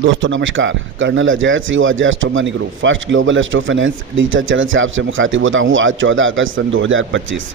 दोस्तों नमस्कार। Colonel Ajay CEO Ajay astro money group first global astro finance digital channel से आपसे मुखातिब होता हूं। आज 14 अगस्त सन 2025।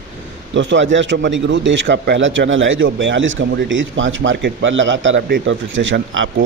दोस्तों अजय एस्ट्रो मनी ग्रुप देश का पहला चैनल है जो 42 कमोडिटीज़ 5 मार्केट पर लगातार अपडेट और विश्लेषण आपको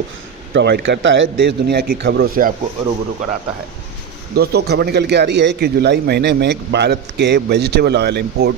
प्रोवाइड करता है। देश दुनिया की खबरों से आपको रूबरू कराता है। दोस्तों खबर निकल के आ रही है कि जुलाई महीने में भारत के वेजिटेबल ऑयल इम्पोर्ट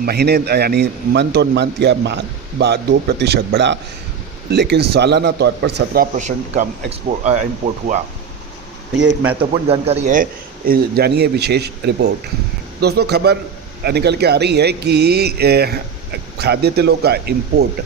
महीने यानी मंथ ऑन मंथ या माह बाद 2% बढ़ा, लेकिन सालाना तौर पर 17% कम इंपोर्ट हुआ। ये एक महत्वपूर्ण जानकारी है, जानिए विशेष रिपोर्ट। दोस्तों खबर निकल के आ रही है कि खाद्य तेलों का इंपोर्ट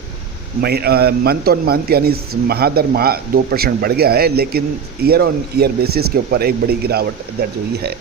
मंथ ऑन मंथ यानी माह दर माह 2% बढ़ गया है, लेकिन ईयर ऑन ईयर बेसिस के ऊपर एक बड़ी गिरावट दर्ज हुई है।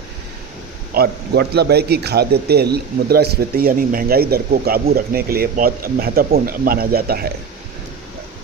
और गौरतलब है कि खाद्य तेल मुद्रास्फीति यानी महंगाई दर को काबू रखने के लिए बहुत महत्वपूर्ण माना जाता है।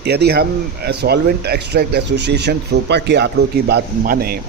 यदि हम सॉल्वेंट एक्सट्रैक्ट एसोसिएशन सोपा के आंकड़ों की बात मानें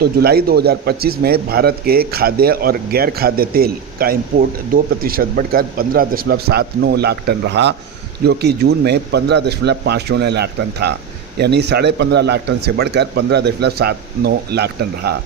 तो जुलाई 2025 में भारत के खाद्य और गैर खाद्य तेल का इंपोर्ट 2% बढ़कर 15.79 लाख टन रहा, जो कि जून में 15.50 लाख टन था, यानी 15.5 लाख टन से बढ़कर 15.79 लाख टन रहा,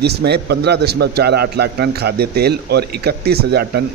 जिसमें 15.48 लाख टन खाद्य तेल और 31,000 टन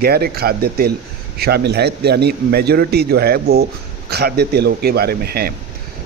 गैर खाद्य तेल शामिल है। यानी मेजॉरिटी जो है वो खाद्य तेलों के बारे में है।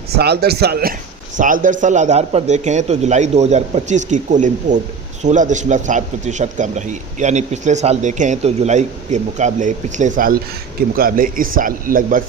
साल दर साल आधार पर देखें तो जुलाई 2025 की कुल इंपोर्ट 16.7% कम रही। यानी पिछले साल देखें तो जुलाई के मुकाबले पिछले साल के मुकाबले इस साल लगभग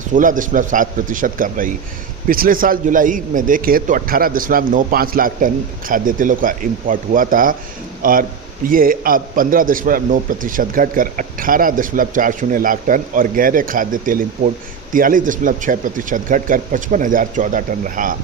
16.7% कम रही। पिछले साल जुलाई में देखें तो 18.95 लाख टन खाद्य तेलों का इंपोर्ट हुआ था और ये अब 15.9% घटकर 18.40 लाख टन और गैर खाद्य तेल इंपोर्ट 43.6% घटकर 55,014 टन रहा।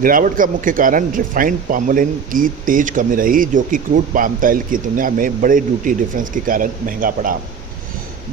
गिरावट का मुख्य कारण रिफाइंड पाम ऑयल की तेज कमी रही, जो कि क्रूड पाम तेल की तुलना में बड़े ड्यूटी डिफरेंस के कारण महंगा पड़ा।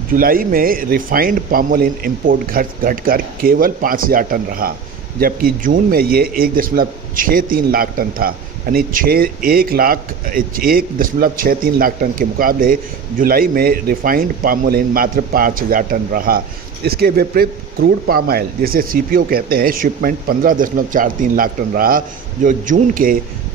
जुलाई में रिफाइंड पाम ऑयल इंपोर्ट घटकर केवल 5,000 टन रहा, जबकि जून में ये 1.63 लाख टन था, यानी 1.63 लाख टन के मुकाबले जुलाई में रिफाइंड पाम ऑयल मात्र 5,000 टन रहा। इसके विपरीत क्रूड पाम ऑयल जिसे CPO कहते हैं शिपमेंट 15.43 लाख टन रहा, जो जून के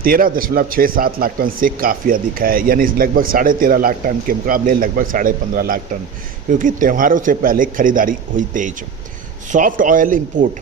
13.67 लाख टन से काफ़ी अधिक है, यानी लगभग 13.5 लाख टन के मुकाबले लगभग 15.5 लाख टन, क्योंकि त्योहारों से पहले खरीदारी हुई तेज। सॉफ्ट ऑयल इंपोर्ट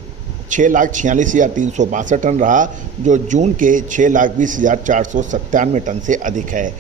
6,46,362 टन रहा, जो जून के 6,20,497 टन से अधिक है।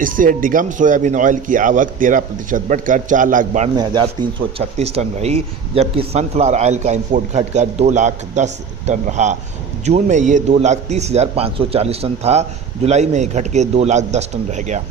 इससे डिगम सोयाबीन ऑयल की आवक 13% बढ़कर 4,92,336 टन रही, जबकि सनफ्लावर ऑयल का इंपोर्ट घटकर 2,10,000 टन रहा। जून में ये 2,30,540 टन था, जुलाई में घट के 2,10,000 टन रह गया।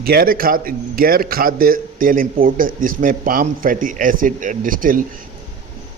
गैर खाद्य तेल इंपोर्ट, जिसमें palm fatty acid distil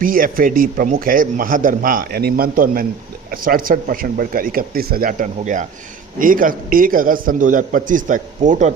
PFAD प्रमुख है, माह दर माह यानी मंथ ऑन मंथ 67% बढ़कर 31,000 टन हो गया। 1 अगस्त सन 2025 तक पोर्ट और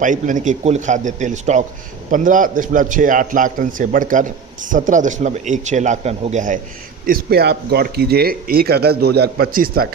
पाइपलाइन के कुल खाद्य तेल स्टॉक 15.68 लाख टन से बढ़कर 17.16 लाख टन हो गया है। इस पे आप गौर कीजिए, 1 अगस्त 2025 तक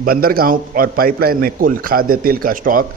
बंदरगाहों और पाइपलाइन में कुल खाद्य तेल का स्टॉक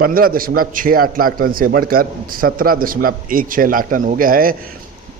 15.68 लाख टन से बढ़कर 17.16 लाख टन हो गया है।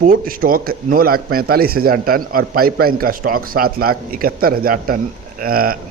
पोर्ट स्टॉक 9,45,000 टन और पाइपलाइन का स्टॉक 7,71,000 टन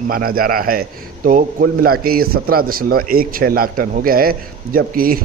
माना जा रहा है। तो कुल मिला के ये 17.16 लाख टन हो गया है, जबकि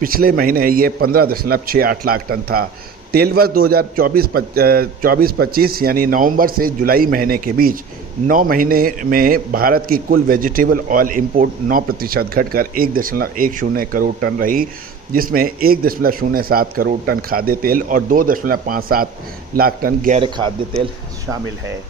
पिछले महीने ये 15.68 लाख टन था। तेल वर्ष 2024-25 यानी नवंबर से जुलाई महीने के बीच 9 महीने में भारत की कुल वेजिटेबल ऑयल इंपोर्ट 9% घटकर 1.10 करोड़ टन रही, जिसमें 1.07 करोड़ टन खाद्य तेल और 2.57 लाख टन गैर खाद्य तेल शामिल है।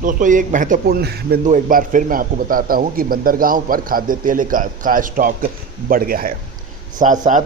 दोस्तों ये एक महत्वपूर्ण बिंदु एक बार फिर मैं आपको बताता हूं कि बंदरगाहों पर खाद्य तेल का स्टॉक बढ़ गया है। साथ साथ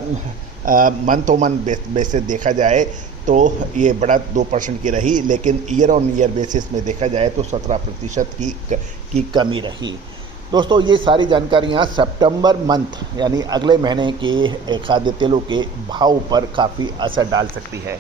मंथ ऑन मंथ बेसिस देखा जाए तो ये बढ़ा 2% की रही, लेकिन ईयर ऑन ईयर बेसिस में देखा जाए तो 17% की कमी रही। दोस्तों ये सारी जानकारियाँ सितंबर मंथ यानी अगले महीने के खाद्य तेलों के भाव पर काफ़ी असर डाल सकती है।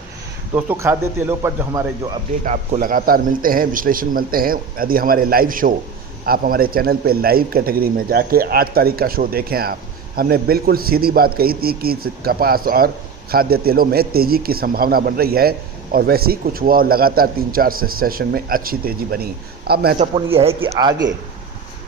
दोस्तों खाद्य तेलों पर जो हमारे अपडेट आपको लगातार मिलते हैं, विश्लेषण मिलते हैं, यदि हमारे लाइव शो आप हमारे चैनल पे लाइव कैटेगरी में जाके 8 तारीख का शो देखें आप, हमने बिल्कुल सीधी बात कही थी कि कपास और खाद्य तेलों में तेज़ी की संभावना बन रही है। और वैसे ही कुछ हुआ और लगातार 3-4 सेशन में अच्छी तेज़ी बनी। अब महत्वपूर्ण यह है कि आगे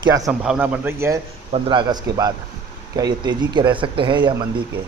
क्या संभावना बन रही है 15 अगस्त के बाद, क्या ये तेज़ी के रह सकते हैं या मंदी के,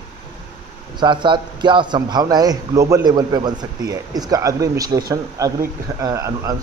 साथ साथ क्या संभावनाएं ग्लोबल लेवल पे बन सकती है, इसका अग्रिम विश्लेषण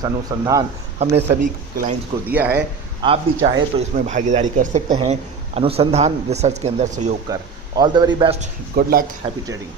अनुसंधान हमने सभी क्लाइंट्स को दिया है। आप भी चाहे तो इसमें भागीदारी कर सकते हैं अनुसंधान रिसर्च के अंदर सहयोग कर। All the very best, good luck, happy trading.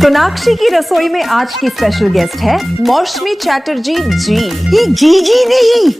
Sonakshi की रसोई में आज की स्पेशल गेस्ट है मौसमी चैटर्जी जी। ये जी नहीं,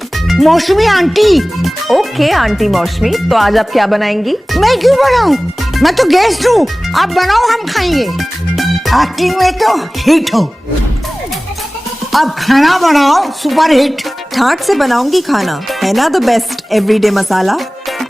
मौसमी आंटी। ओके आंटी मौसमी, तो आज आप क्या बनाएंगी? मैं क्यों बनाऊं? मैं तो गेस्ट हूँ, आप बनाओ, हम खाएंगे। एक्टिंग में तो हिट हो, अब खाना बनाओ सुपर हिट। ठाट से बनाऊंगी खाना, है ना द बेस्ट एवरीडे मसाला।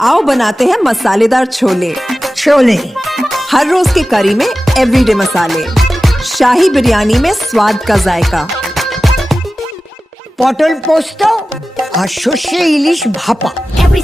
आओ बनाते हैं मसालेदार छोले। छोले हर रोज के करी में एवरीडे मसाले, शाही बिरयानी में स्वाद का जायका। পটল পোস্ত আর সর্ষে ইলিশ ভাপা। Every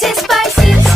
day spices.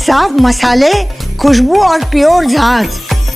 साफ मसाले, खुशबू और प्योर झांझ,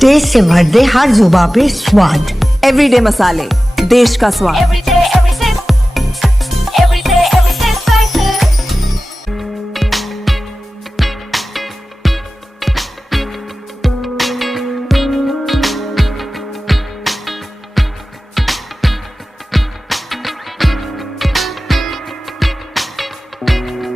टेस्ट से भर दे हर जुबान पे स्वाद। एवरीडे मसाले, देश का स्वाद।